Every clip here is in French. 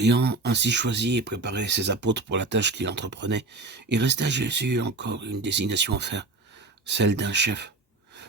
Ayant ainsi choisi et préparé ses apôtres pour la tâche qu'il entreprenait, il restait à Jésus encore une désignation à faire, celle d'un chef.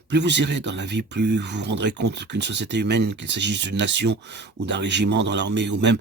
Plus vous irez dans la vie, plus vous vous rendrez compte qu'une société humaine, qu'il s'agisse d'une nation ou d'un régiment dans l'armée ou même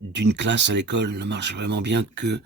d'une classe à l'école, ne marche vraiment bien que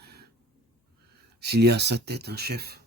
s'il y a à sa tête un chef,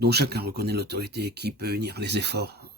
dont chacun reconnaît l'autorité et qui peut unir les efforts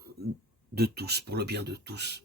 de tous pour le bien de tous.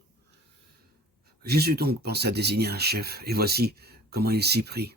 Jésus donc pensa désigner un chef, et voici comment il s'y prit.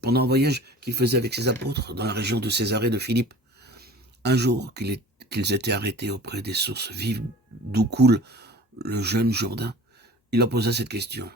Pendant un voyage qu'il faisait avec ses apôtres dans la région de Césarée de Philippe, un jour qu'ils étaient arrêtés auprès des sources vives d'où coule le jeune Jourdain, il leur posa cette question.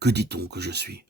Que dit-on que je suis?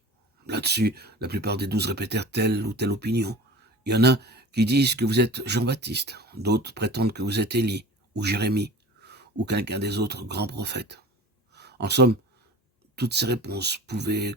Là-dessus, la plupart des 12 répétèrent telle ou telle opinion. Il y en a qui disent que vous êtes Jean-Baptiste, d'autres prétendent que vous êtes Élie, ou Jérémie, ou quelqu'un des autres grands prophètes. En somme, toutes ces réponses pouvaient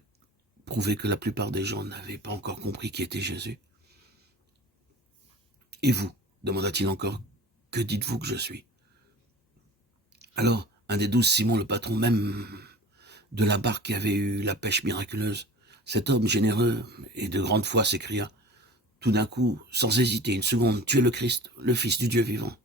prouver que la plupart des gens n'avaient pas encore compris qui était Jésus. Et vous, demanda-t-il encore, que dites-vous que je suis? Alors, un des 12, Simon, le patron même de la barque qui avait eu la pêche miraculeuse, cet homme généreux et de grande foi s'écria, tout d'un coup, sans hésiter une seconde, tu es le Christ, le Fils du Dieu vivant.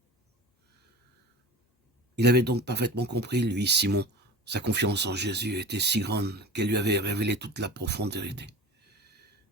Il avait donc parfaitement compris, lui, Simon, sa confiance en Jésus était si grande qu'elle lui avait révélé toute la profonde vérité.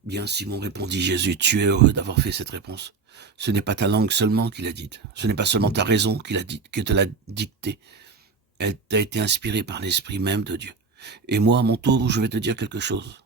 Bien, Simon, répondit Jésus, tu es heureux d'avoir fait cette réponse. Ce n'est pas ta langue seulement qui l'a dite, ce n'est pas seulement ta raison qui te l'a dictée. Elle t'a été inspirée par l'Esprit même de Dieu. Et moi, à mon tour, je vais te dire quelque chose.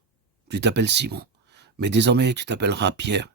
Tu t'appelles Simon, mais désormais tu t'appelleras Pierre,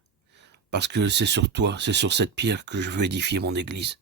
parce que c'est sur toi, c'est sur cette pierre que je veux édifier mon Église.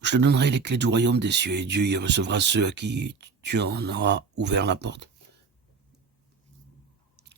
Je te donnerai les clés du royaume des cieux, et Dieu y recevra ceux à qui tu en auras ouvert la porte.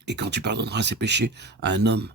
Et quand tu pardonneras ses péchés à un homme,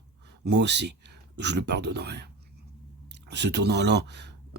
moi aussi, je le pardonnerai. Se tournant alors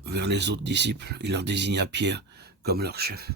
vers les autres disciples, il leur désigna Pierre comme leur chef.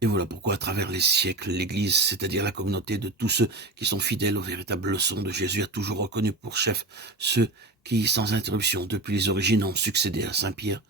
Et voilà pourquoi à travers les siècles, l'Église, c'est-à-dire la communauté de tous ceux qui sont fidèles aux véritables leçons de Jésus, a toujours reconnu pour chef ceux qui, sans interruption, depuis les origines, ont succédé à Saint Pierre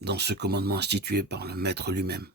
dans ce commandement institué par le Maître lui-même.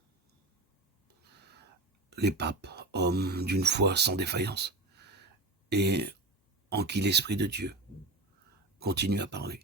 Les papes, hommes d'une foi sans défaillance, et en qui l'Esprit de Dieu continue à parler.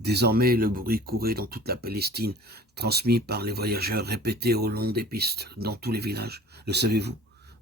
Désormais, le bruit courait dans toute la Palestine, transmis par les voyageurs répétés au long des pistes, dans tous les villages. Le savez-vous?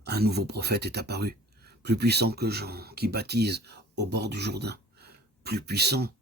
Un nouveau prophète est apparu, plus puissant que Jean, qui baptise au bord du Jourdain. Plus puissant,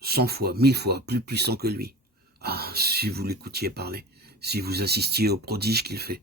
100 fois, 1000 fois, plus puissant que lui. Ah, si vous l'écoutiez parler, si vous assistiez aux prodiges qu'il fait.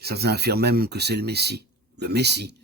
Certains affirment même que c'est le Messie. Le Messie.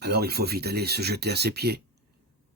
Alors il faut vite aller se jeter à ses pieds.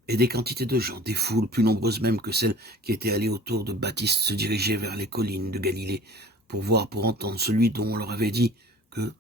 Et des quantités de gens, des foules plus nombreuses même que celles qui étaient allées autour de Baptiste, se dirigeaient vers les collines de Galilée pour voir, pour entendre celui dont on leur avait dit que,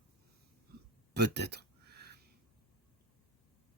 peut-être,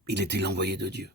il était l'envoyé de Dieu.